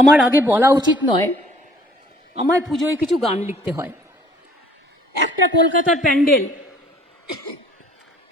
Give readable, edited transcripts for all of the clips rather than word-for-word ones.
আমার আগে বলা উচিত নয়, আমায় পুজোয় কিছু গান লিখতে হয়। একটা কলকাতার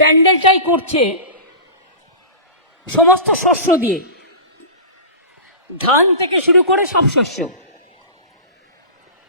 প্যান্ডেলটাই করছে সমস্ত শস্য দিয়ে, ধান থেকে শুরু করে সব শস্য।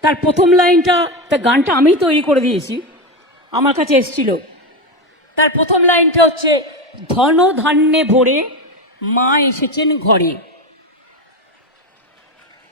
তার প্রথম লাইনটা, তার গানটা আমি তৈরি করে দিয়েছি, আমার কাছে এসেছিল। তার প্রথম লাইনটা হচ্ছে, ধন ধান্যে ভরে মা এসেছেন ঘরে।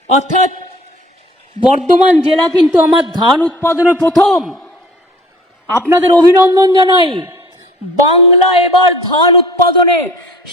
অর্থাৎ বর্ধমান জেলা কিন্তু আমার ধান উৎপাদনের প্রথম। আপনাদের অভিনন্দন জানাই। বাংলা এবার ধান উৎপাদনে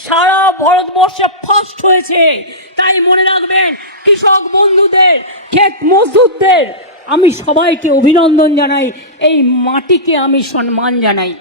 সারা ভারতবর্ষে ফার্স্ট হয়েছে। তাই মনে রাখবেন, কৃষক বন্ধুদের, ক্ষেত মজদুরদের আমি সবাইকে অভিনন্দন জানাই, এই মাটিকে আমি সম্মান জানাই।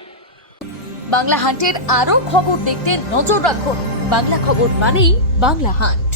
বাংলা হান্টের আরো খবর দেখতে নজর রাখুন। বাংলা খবর মানেই বাংলা হান্ট।